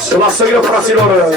Se lasă greu, fraților.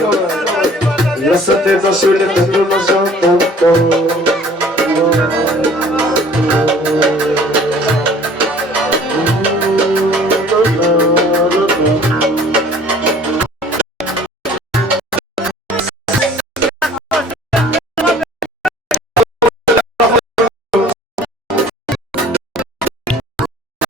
Lăsă-te doșurile pentru noșastră.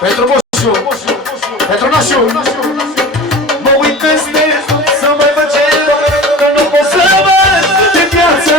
Pentru Moșu, pentru Nașu. Mă uit peste să mă văd ce, că nu pot să văd de viață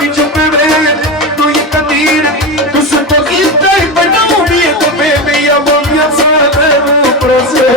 nici o femeie, nu e ca tine. Tu sunt ochii tăi, păi nu mie cu femeia, mă viața mea nu prăză.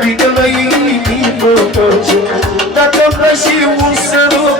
Vine la inimă face, dacă vrei și un sărut,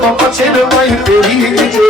mă face numai ferice.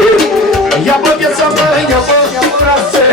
Ia-mă viața mea, ia-mă brațe,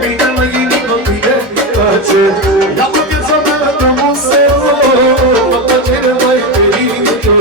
vine la inimă, vine face. Ia-mă viața mea, dă-mă un sărut, mă face numai ferice.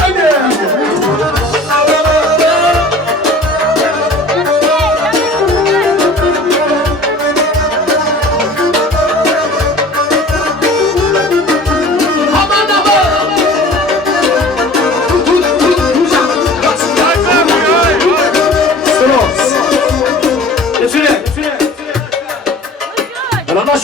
Haide!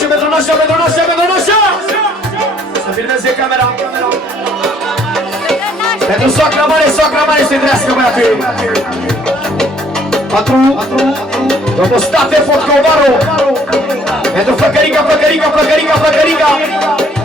Pentru noșa! Să filmeze camera! Pentru soacra mare să-i trăiască băiatul! Patru! Domnul State Fotcovaru! Pentru Flăcărica!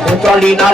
Pentru Alina!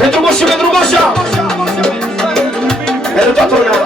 Pentru Moșa! Pentru toată lumea!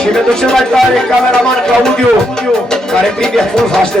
Și pentru cel mai tare cameraman Claudiu, care prinde Full HD.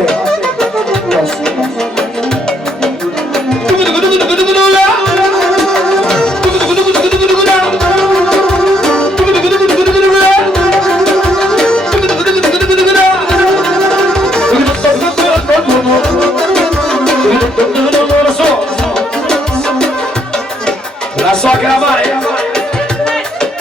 La soacra mare,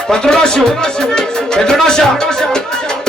pentru Nașu, pentru Nașa,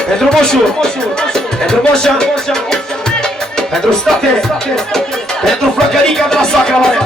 pentru Moșu, pentru Moșa, pentru State, pentru Flăcărica de la soacra mare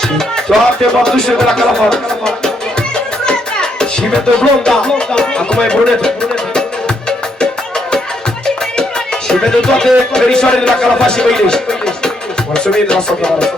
și toate bătușele de la Calafat și pentru Blonda, acum e brunetă, și pentru toate verișoarele de la Calafat și Băilești. Mulțumim de la soacra mare.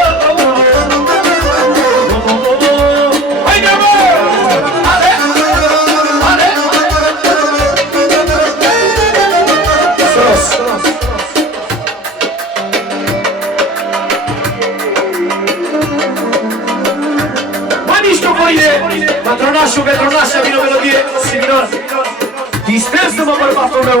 meu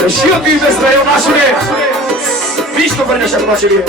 Că și eu te iubesc, răionașule Mișcă părine așa cum face mie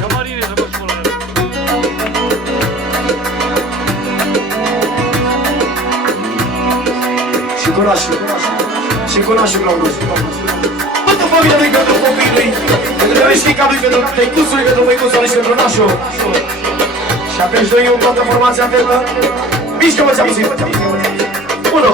Ia Marine să faci pula. Și conașul Și conașul Claudiu Pentru familia lui, pentru copiii lui Pentru veșnica lui, pentru tăicuțului, pentru măicuțul și pentru nașul Și atunci doi eu toată formația fermă Mișcă-mă ți-am zis Unu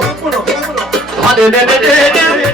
Haide, de, de, de, de,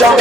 Așa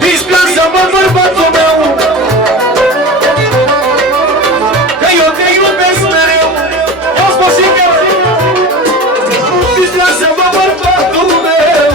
Displață-mă, bărbatul meu Că eu te iubesc mereu O sposică Displață-mă, bărbatul meu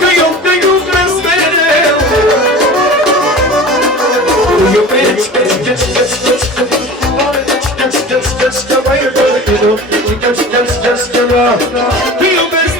Că eu te iubesc mereu Te iubesc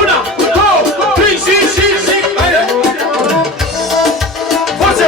Una, două, trei și haide! Forță!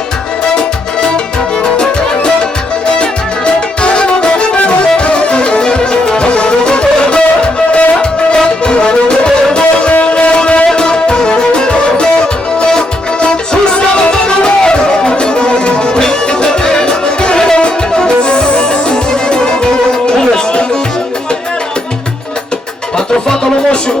Pentru fata lui Moșu,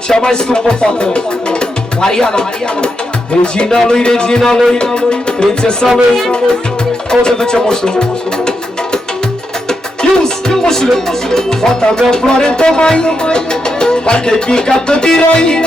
cea mai scumpă fată, Mariana, regina lui, prințesa lui, unde duce Moșu? Ius, Moșule, fata mea floare tocmai, parcă-i picată din rai,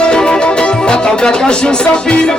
fata mea ca și un safir,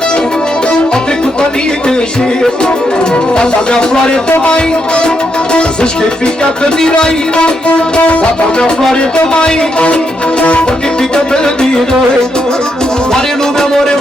au trecut ani de șir, fata mea floare tocmai, să-și că-i picată din rai, fata mea floare tocmai, parcă-i picată din rai, oare lumea more,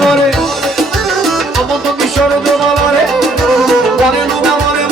am o domnișoară de valoare, oare lumea more,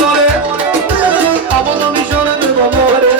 am o domnișoară de valoare,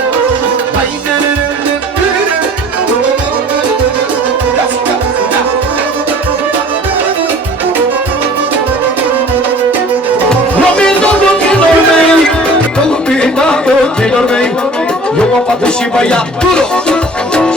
eu am fată și băiat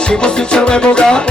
și mă simt cel mai bogat.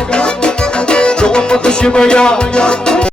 Eu am fată și băiat